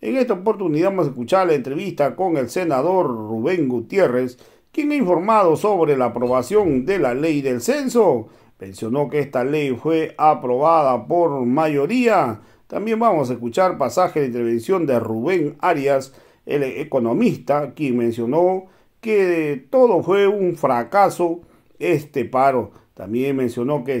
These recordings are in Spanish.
En esta oportunidad vamos a escuchar la entrevista con el senador Rubén Gutiérrez, quien ha informado sobre la aprobación de la ley del censo. Mencionó que esta ley fue aprobada por mayoría. También vamos a escuchar pasaje de intervención de Rubén Arias, el economista, quien mencionó que todo fue un fracaso este paro. También mencionó que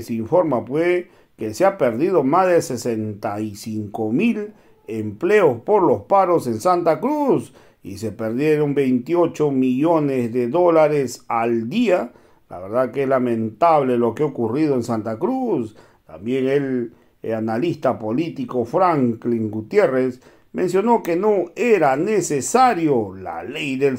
se informa pues que se ha perdido más de 65.000 empleos por los paros en Santa Cruz y se perdieron 28 millones de dólares al día. La verdad que es lamentable lo que ha ocurrido en Santa Cruz. También el analista político Franklin Gutiérrez mencionó que no era necesario la ley del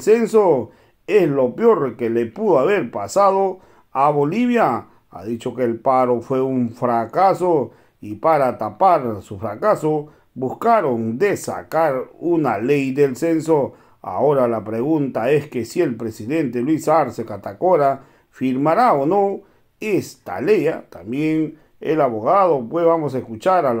censo. Es lo peor que le pudo haber pasado a Bolivia. Ha dicho que el paro fue un fracaso y para tapar su fracaso buscaron de sacar una ley del censo. Ahora la pregunta es que si el presidente Luis Arce Catacora firmará o no esta ley. También el abogado, pues vamos a escuchar al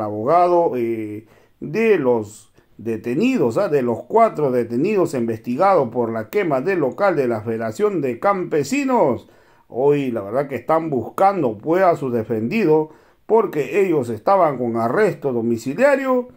abogado de los detenidos, de los 4 detenidos investigados por la quema del local de la Federación de Campesinos. Hoy la verdad que están buscando pues a sus defendidos porque ellos estaban con arresto domiciliario.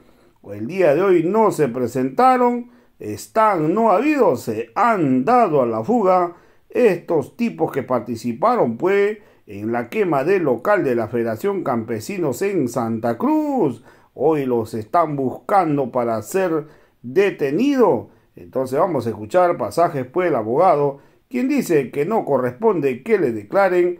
El día de hoy no se presentaron, están no habidos, se han dado a la fuga estos tipos que participaron pues en la quema del local de la Federación Campesinos en Santa Cruz. Hoy los están buscando para ser detenidos. Entonces vamos a escuchar pasajes pues del abogado, quien dice que no corresponde que le declaren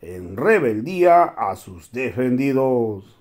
en rebeldía a sus defendidos.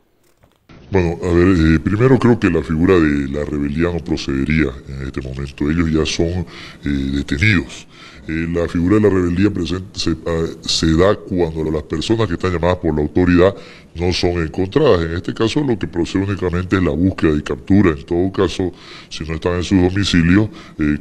Bueno, a ver, primero creo que la figura de la rebeldía no procedería en este momento. Ellos ya son detenidos. La figura de la rebeldía se da cuando las personas que están llamadas por la autoridad no son encontradas. En este caso lo que procede únicamente es la búsqueda y captura, en todo caso, si no están en sus domicilios,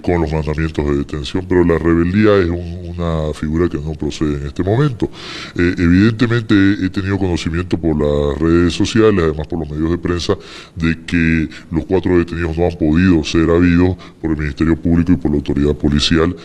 con los mandamientos de detención, pero la rebeldía es una figura que no procede en este momento. Evidentemente he tenido conocimiento por las redes sociales, además por los medios de prensa, de que los 4 detenidos no han podido ser habidos por el Ministerio Público y por la autoridad policial.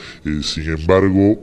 Sin embargo,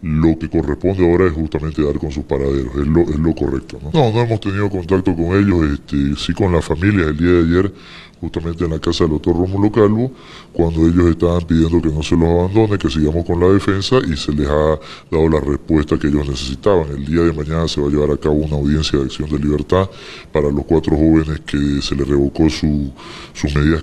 lo que corresponde ahora es justamente dar con sus paraderos, es lo correcto, ¿no? No hemos tenido contacto con ellos, sí con la familia el día de ayer, justamente en la casa del doctor Rómulo Calvo, cuando ellos estaban pidiendo que no se los abandone, que sigamos con la defensa, y se les ha dado la respuesta que ellos necesitaban. El día de mañana se va a llevar a cabo una audiencia de acción de libertad para los 4 jóvenes que se les revocó sus medidas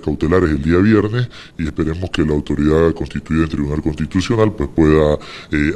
cautelares el día viernes, y esperemos que la autoridad constituida en Tribunal Constitucional pues pueda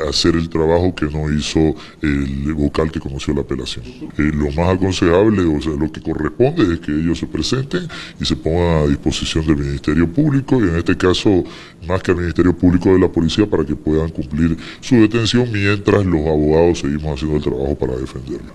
hacer el trabajo que no hizo el vocal que conoció la apelación. Lo más aconsejable, o sea, lo que corresponde es que ellos se presenten y se pongan a disposición del Ministerio Público, y en este caso más que al Ministerio Público, de la policía, para que puedan cumplir su detención mientras los abogados seguimos haciendo el trabajo para defenderlos.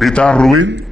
¿Está Rubén?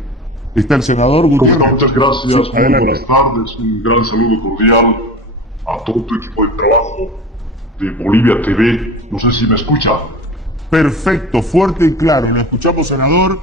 ¿Está el senador Gutiérrez? Muchas gracias, muy buenas tardes, un gran saludo cordial a todo tu equipo de trabajo de Bolivia TV. No sé si me escucha. Perfecto, fuerte y claro, lo escuchamos, senador.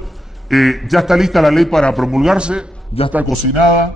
¿Ya está lista la ley para promulgarse? ¿Ya está cocinada?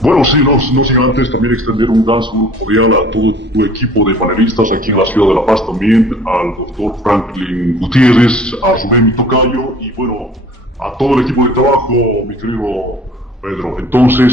Bueno, sí, no sin antes también extender un gran saludo cordial a todo tu equipo de panelistas aquí en la ciudad de La Paz, también al doctor Franklin Gutiérrez, a Rubén mi tocayo, y bueno, a todo el equipo de trabajo, mi querido Pedro. Entonces,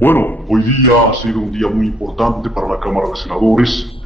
bueno, hoy día ha sido un día muy importante para la Cámara de Senadores.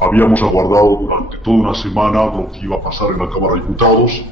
Habíamos aguardado durante toda una semana lo que iba a pasar en la Cámara de Diputados.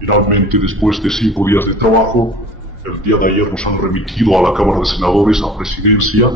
Finalmente, después de 5 días de trabajo, el día de ayer nos han remitido a la Cámara de Senadores, a Presidencia,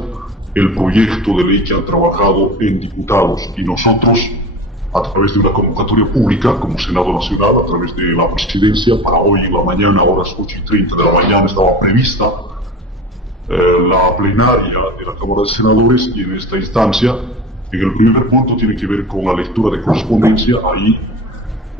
el proyecto de ley que han trabajado en diputados, y nosotros, a través de una convocatoria pública como Senado Nacional, a través de la Presidencia, para hoy en la mañana, a horas 8:30 de la mañana, estaba prevista la plenaria de la Cámara de Senadores, y en esta instancia, en el primer punto, tiene que ver con la lectura de correspondencia. Ahí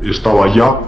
estaba ya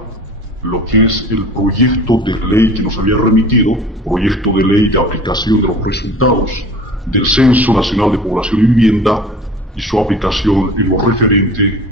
lo que es el proyecto de ley que nos había remitido, proyecto de ley de aplicación de los resultados del Censo Nacional de Población y Vivienda y su aplicación en lo referente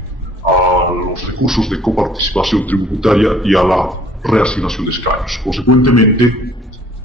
a los recursos de coparticipación tributaria y a la reasignación de escaños. Consecuentemente,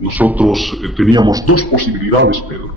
nosotros teníamos dos posibilidades, Pedro.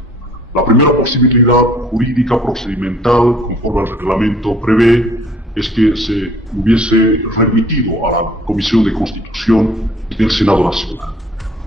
La primera posibilidad jurídica procedimental, conforme al reglamento prevé, es que se hubiese remitido a la Comisión de Constitución del Senado Nacional.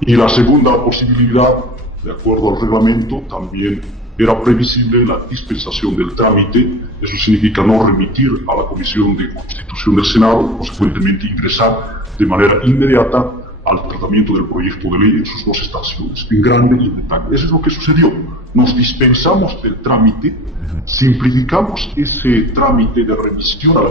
Y la segunda posibilidad, de acuerdo al reglamento, también era previsible la dispensación del trámite. Eso significa no remitir a la Comisión de Constitución del Senado, consecuentemente ingresar de manera inmediata al tratamiento del proyecto de ley en sus dos estaciones, en grande y en detalle. Eso es lo que sucedió. Nos dispensamos del trámite, simplificamos ese trámite de remisión a la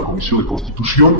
Comisión de Constitución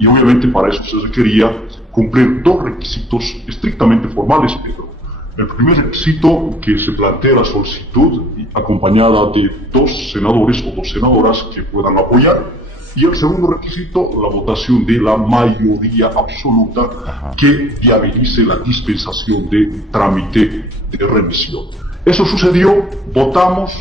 y obviamente para eso se requería cumplir dos requisitos estrictamente formales, Pedro. El primer requisito, que se plantea la solicitud acompañada de dos senadores o dos senadoras que puedan apoyar, y el segundo requisito, la votación de la mayoría absoluta que viabilice la dispensación de trámite de remisión. Eso sucedió, votamos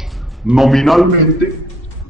nominalmente.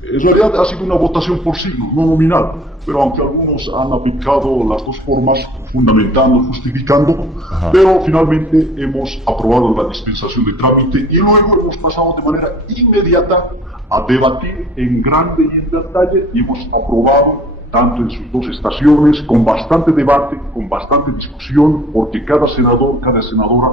En realidad ha sido una votación por signos, no nominal, pero aunque algunos han aplicado las dos formas, fundamentando, justificando, pero finalmente hemos aprobado la dispensación de trámite y luego hemos pasado de manera inmediata a debatir en grande y en detalle y hemos aprobado tanto en sus dos estaciones, con bastante debate, con bastante discusión, porque cada senador, cada senadora,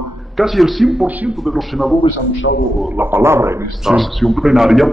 casi el 100% de los senadores han usado la palabra en esta sesión plenaria,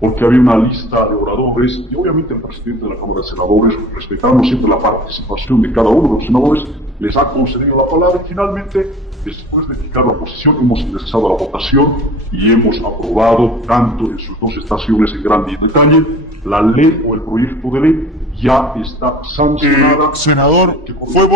porque había una lista de oradores y obviamente el presidente de la Cámara de Senadores, respetando siempre la participación de cada uno de los senadores, les ha concedido la palabra y finalmente, después de fijar la posición, hemos ingresado a la votación y hemos aprobado, tanto en sus dos estaciones en grande y en detalle, la ley o el proyecto de ley ya está sancionada. Senador, ¿fue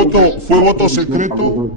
voto secreto?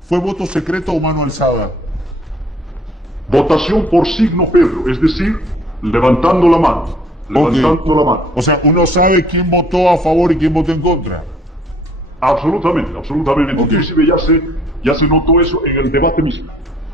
¿Fue voto secreto o mano alzada? Votación por signo, Pedro, es decir, levantando la mano. Levantando la mano. O sea, uno sabe quién votó a favor y quién votó en contra. Absolutamente, absolutamente. Inclusive ya se notó eso en el debate mismo.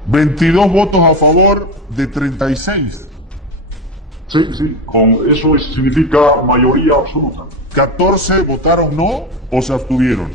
22 votos a favor de 36. Sí, con eso significa mayoría absoluta. 14 votaron no o se abstuvieron.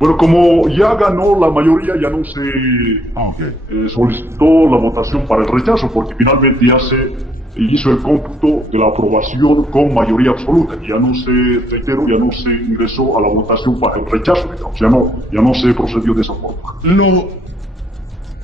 Bueno, como ya ganó la mayoría, ya no se solicitó la votación para el rechazo, porque finalmente ya se hizo el cómputo de la aprobación con mayoría absoluta. Ya no se, reitero, ya no se ingresó a la votación para el rechazo, digamos, ya no se procedió de esa forma.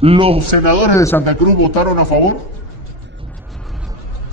¿Los senadores de Santa Cruz votaron a favor?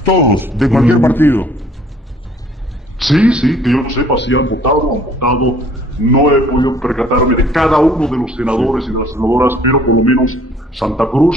Todos, de cualquier partido. Sí, que yo lo sepa, si han votado. No he podido percatarme de cada uno de los senadores y de las senadoras, pero por lo menos Santa Cruz,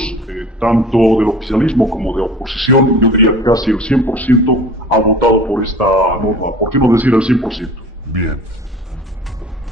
tanto del oficialismo como de oposición, yo diría casi el 100% ha votado por esta norma. ¿Por qué no decir el 100%? Bien.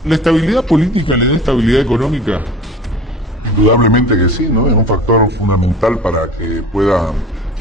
¿La estabilidad política le da estabilidad económica? Indudablemente que sí, ¿no? Es un factor fundamental para que puedan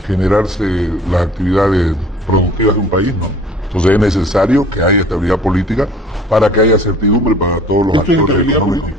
generarse las actividades productivas de un país, ¿no? Entonces es necesario que haya estabilidad política para que haya certidumbre para todos los actores económicos.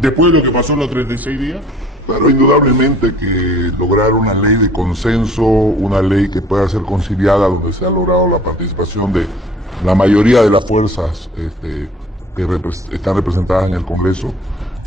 Después de lo que pasó en los 36 días. Pero indudablemente que lograr una ley de consenso, una ley que pueda ser conciliada, donde se ha logrado la participación de la mayoría de las fuerzas que están representadas en el Congreso,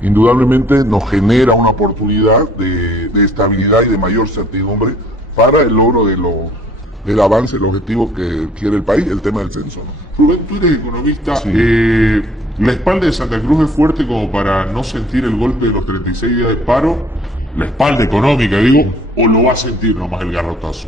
indudablemente nos genera una oportunidad de estabilidad y de mayor certidumbre para el logro del avance, el objetivo que quiere el país, el tema del censo, ¿no? Rubén, tú eres economista. Sí. ¿La espalda de Santa Cruz es fuerte como para no sentir el golpe de los 36 días de paro? La espalda económica, digo, ¿o lo va a sentir nomás el garrotazo?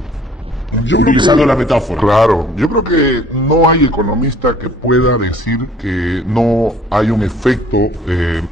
Utilizando la metáfora. Claro, yo creo que no hay economista que pueda decir que no hay un efecto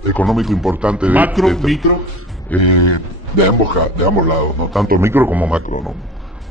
económico importante. ¿Macro, micro? De ambos lados, ¿no? Tanto micro como macro, ¿no?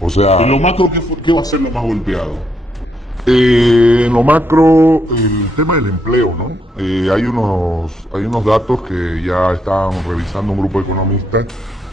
O sea... ¿En lo macro qué va a ser lo más golpeado? En lo macro, el tema del empleo, ¿no? Hay unos datos que ya están revisando un grupo de economistas,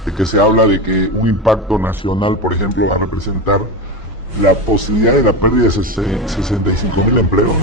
de que se habla de que un impacto nacional, por ejemplo, va a representar la posibilidad de la pérdida de 65.000 empleos,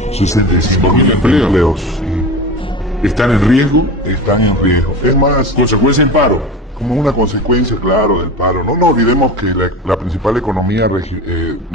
¿no? 65.000 empleos. Sí. ¿Están en riesgo? Están en riesgo. Es más... ¿Consecuencia en paro? como una consecuencia, claro, del paro. No nos olvidemos que la principal economía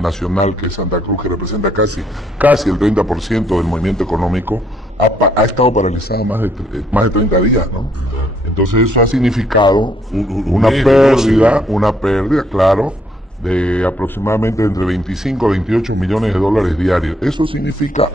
nacional, que es Santa Cruz, que representa casi el 30% del movimiento económico, ha estado paralizado más de 30 días, ¿no? Entonces eso ha significado una pérdida, claro, de aproximadamente entre 25 a 28 millones de dólares diarios. Eso significa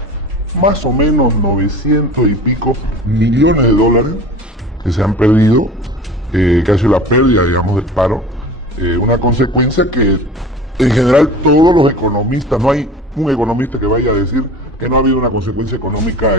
más o menos 900 y pico millones de dólares que se han perdido, que ha sido la pérdida, digamos, del paro, una consecuencia que en general todos los economistas, no hay un economista que vaya a decir que no ha habido una consecuencia económica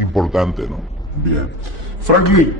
importante, ¿no? Bien. Franklin,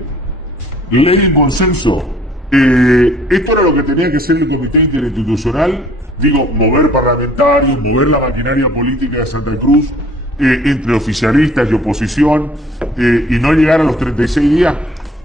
ley en consenso. Esto era lo que tenía que ser el comité interinstitucional, digo, mover parlamentarios, mover la maquinaria política de Santa Cruz, entre oficialistas y oposición, y no llegar a los 36 días.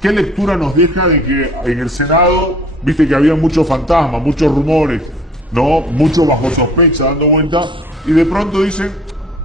¿Qué lectura nos deja de que en el Senado, viste que había muchos fantasmas, muchos rumores, ¿no? Mucho bajo sospecha dando vuelta, y de pronto dicen,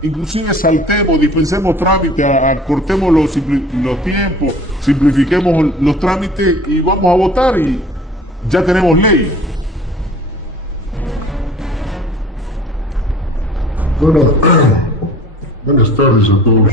inclusive saltemos, dispensemos trámites, acortemos los tiempos, simplifiquemos los trámites y vamos a votar y ya tenemos ley? Bueno, buenas tardes a todos.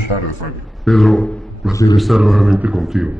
Pedro, placer estar nuevamente contigo.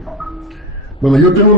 Bueno, yo tengo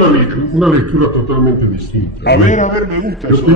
una lectura totalmente distinta. A ver, me gusta eso.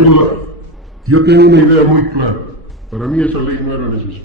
Yo tengo una idea muy clara. Para mí esa ley no era necesaria.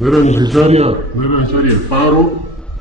No era necesario el paro,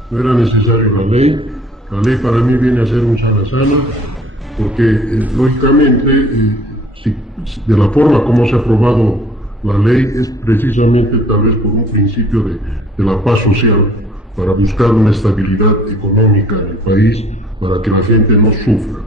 no era necesario la ley. La ley para mí viene a ser un sana, porque lógicamente, de la forma como se ha aprobado la ley, es precisamente tal vez por un principio de la paz social, para buscar una estabilidad económica en el país, para que la gente no sufra.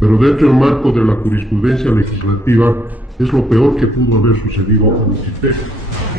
Pero dentro del marco de la jurisprudencia legislativa, es lo peor que pudo haber sucedido con el sistema,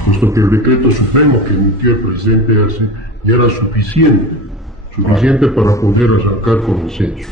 puesto que el decreto supremo que emitió el presidente Arce ya era suficiente para poder arrancar con el censo.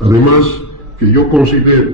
Además, que yo considero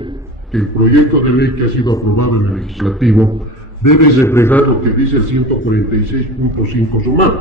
que el proyecto de ley que ha sido aprobado en el legislativo debe reflejar lo que dice el 146.5 sumar.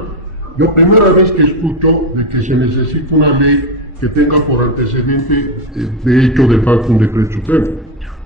Yo primera vez que escucho de que se necesita una ley que tenga por antecedente de hecho de facto un decreto supremo.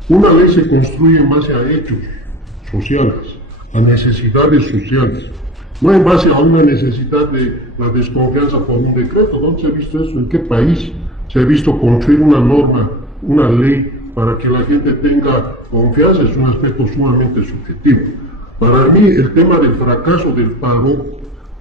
Una ley se construye en base a hechos sociales, a necesidades sociales, no en base a una necesidad de la desconfianza por un decreto. ¿Dónde se ha visto eso? ¿En qué país se ha visto construir una norma, una ley para que la gente tenga confianza? Es un aspecto sumamente subjetivo. Para mí el tema del fracaso del paro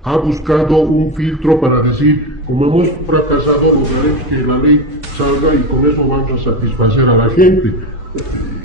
ha buscado un filtro para decir, como hemos fracasado, lograremos que la ley salga y con eso vamos a satisfacer a la gente.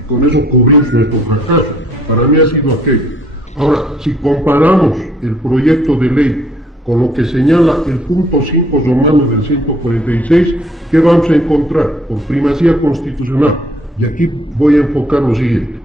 Con eso cubrimos nuestro fracaso. Para mí ha sido aquello. Ahora, si comparamos el proyecto de ley con lo que señala el punto 5 romano del 146, ¿qué vamos a encontrar? Por primacía constitucional. Y aquí voy a enfocar lo siguiente.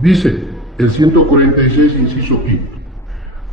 Dice el 146, inciso quinto.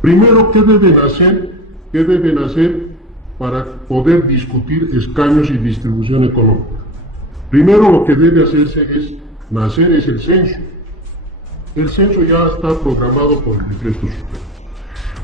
Primero, ¿qué deben hacer para poder discutir escaños y distribución económica? Primero, lo que debe hacerse es el censo. El censo ya está programado por el decreto supremo.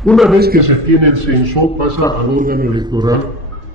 Una vez que se tiene el censo, pasa al órgano electoral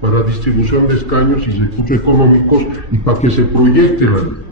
para distribución de escaños y recursos económicos y para que se proyecte la ley.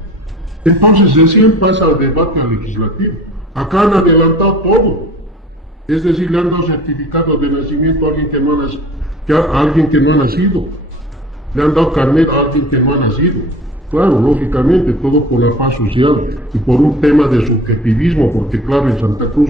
Entonces, recién pasa al debate legislativo. Acá han adelantado todo. Es decir, le han dado certificado de nacimiento a alguien que no ha nacido. Le han dado carnet a alguien que no ha nacido. Claro, lógicamente, todo por la paz social y por un tema de subjetivismo, porque claro, en Santa Cruz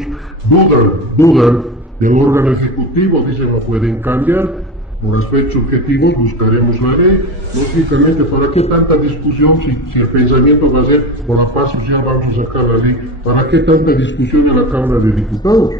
dudan del órgano ejecutivo, dicen no pueden cambiar, por aspectos subjetivos buscaremos la ley. Lógicamente, ¿para qué tanta discusión si el pensamiento va a ser por la paz social vamos a sacar la ley? ¿Para qué tanta discusión en la Cámara de Diputados?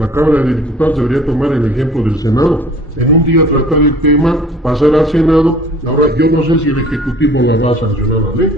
La Cámara de Diputados debería tomar el ejemplo del Senado. En un día tratar el tema, pasar al Senado. Ahora, yo no sé si el Ejecutivo la va a sancionar la ley.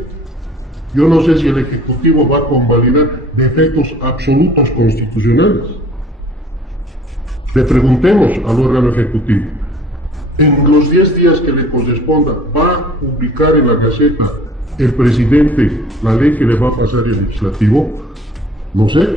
Yo no sé si el Ejecutivo va a convalidar defectos absolutos constitucionales. Le preguntemos al órgano ejecutivo. En los 10 días que le corresponda, ¿va a publicar en la Gaceta el presidente la ley que le va a pasar el legislativo? No sé,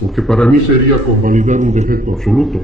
porque para mí sería convalidar un defecto absoluto.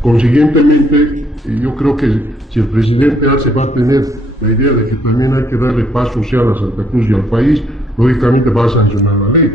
Consiguientemente, yo creo que si el presidente Arce va a tener la idea de que también hay que darle paz social a Santa Cruz y al país, lógicamente va a sancionar la ley.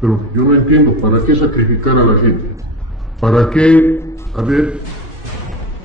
Pero yo no entiendo, ¿para qué sacrificar a la gente? ¿Para qué haber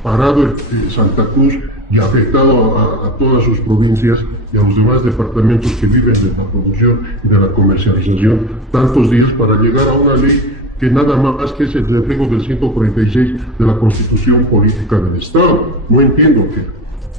parado Santa Cruz y afectado a todas sus provincias y a los demás departamentos que viven de la producción y de la comercialización tantos días para llegar a una ley que nada más que es el reflejo del 146 de la Constitución Política del Estado? No entiendo qué.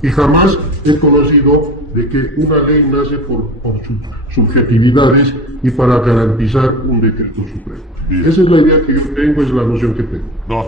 Y jamás he conocido de que una ley nace por sus subjetividades y para garantizar un decreto supremo. Bien. Esa es la idea que yo tengo, es la noción que tengo. No,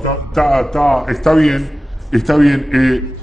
está bien, está bien.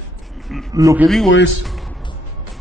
Lo que digo es,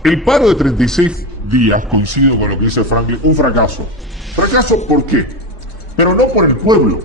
el paro de 36 días, coincido con lo que dice Franklin, un fracaso. ¿Fracaso por qué? Pero no por el pueblo.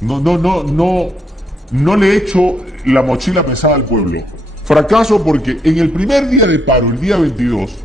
No le echo la mochila pesada al pueblo. Fracaso porque en el primer día de paro, el día 22,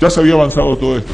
ya se había avanzado todo esto.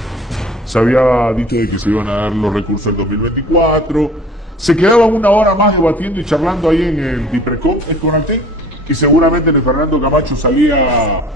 Se había dicho de que se iban a dar los recursos en 2024. Se quedaban una hora más debatiendo y charlando ahí en el Diprecom, el Conaltec, y seguramente el Fernando Camacho salía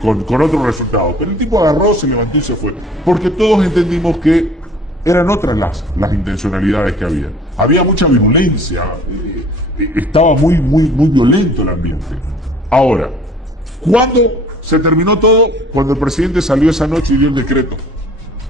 con otro resultado. Pero el tipo agarró, se levantó y se fue. Porque todos entendimos que eran otras las intencionalidades que había. Había mucha virulencia, estaba muy violento el ambiente. Ahora, ¿cuándo se terminó todo? Cuando el presidente salió esa noche y dio el decreto.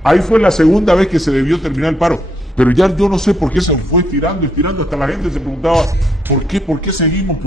Ahí fue la segunda vez que se debió terminar el paro. Pero ya yo no sé por qué se fue estirando, hasta la gente se preguntaba ¿por qué seguimos?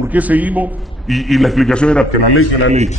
Y la explicación era que la ley.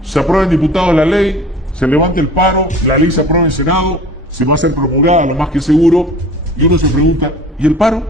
Se aprueba en diputados la ley, se levanta el paro, la ley se aprueba en Senado, se va a ser promulgada, lo más que seguro, y uno se pregunta, ¿y el paro?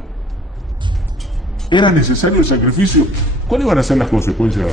¿Era necesario el sacrificio? ¿Cuáles van a ser las consecuencias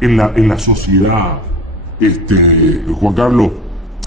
en la sociedad, Juan Carlos,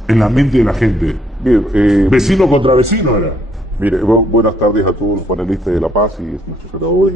en la mente de la gente? Bien, vecino contra vecino era. Mire, buenas tardes a todos los panelistas de La Paz y nuestros senadores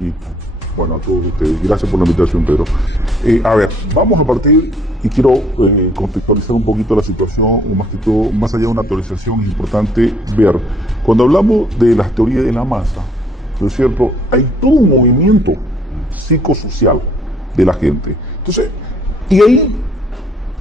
y bueno, a todos ustedes. Gracias por la invitación, Pedro. A ver, vamos a partir y quiero contextualizar un poquito la situación, más que todo, más allá de una actualización, es importante ver, cuando hablamos de las teorías de la masa, ¿no es cierto? Hay todo un movimiento psicosocial de la gente. Entonces, y ahí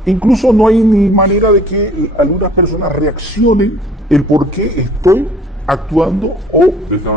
incluso no hay ni manera de que algunas personas reaccionen el por qué estoy actuando o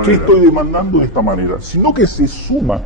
qué estoy demandando de esta manera, sino que se suma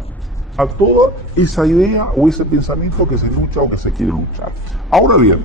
a toda esa idea o ese pensamiento que se lucha o que se quiere luchar. Ahora bien,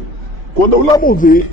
cuando hablamos de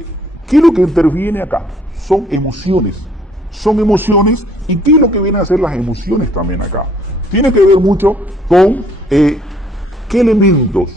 qué es lo que interviene acá, son emociones y qué es lo que vienen a ser las emociones también acá. Tiene que ver mucho con qué elementos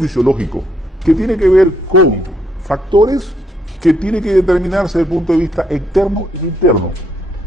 fisiológicos, que tiene que ver con factores que tiene que determinarse desde el punto de vista externo e interno.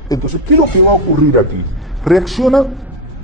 Entonces, ¿qué es lo que va a ocurrir aquí? Reaccionan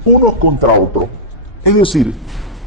unos contra otros. Es decir,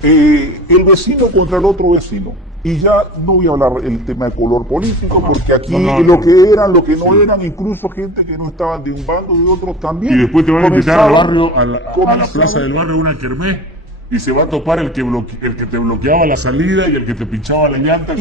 el vecino contra el otro vecino. Y ya no voy a hablar el tema de color político, porque aquí lo que eran, lo que no eran, incluso gente que no estaban de un bando y de otro también. Y después te van a invitar al barrio, a la plaza del barrio, una kermés, y se va a topar el que te bloqueaba la salida y el que te pinchaba la llanta.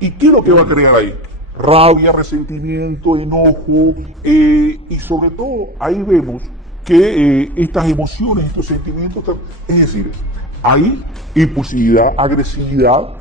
¿Y qué es lo que va a crear ahí? Rabia, resentimiento, enojo, y sobre todo ahí vemos que estas emociones, estos sentimientos, es decir, hay impulsividad, agresividad,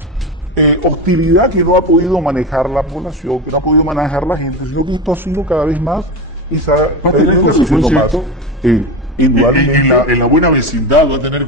hostilidad que no ha podido manejar la población, que no ha podido manejar la gente, sino que esto ha sido cada vez más y se ha tener consecuencias en la buena vecindad, va a tener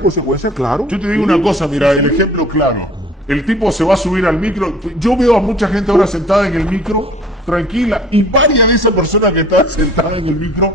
consecuencias. Claro. Yo te digo una cosa, mira, el ejemplo claro. El tipo se va a subir al micro. Yo veo a mucha gente ahora sentada en el micro, tranquila, y varias de esas personas que están sentadas en el micro,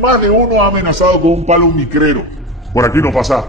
más de uno ha amenazado con un palo un micrero. Por aquí no pasás,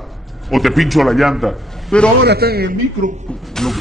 o te pincho la llanta. Pero ahora están en el micro,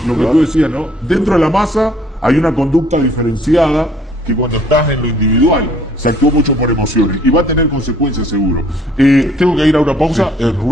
lo que tú decías, ¿no? Dentro de la masa hay una conducta diferenciada que cuando estás en lo individual se actúa mucho por emociones y va a tener consecuencias seguro. Tengo que ir a una pausa. Rubén.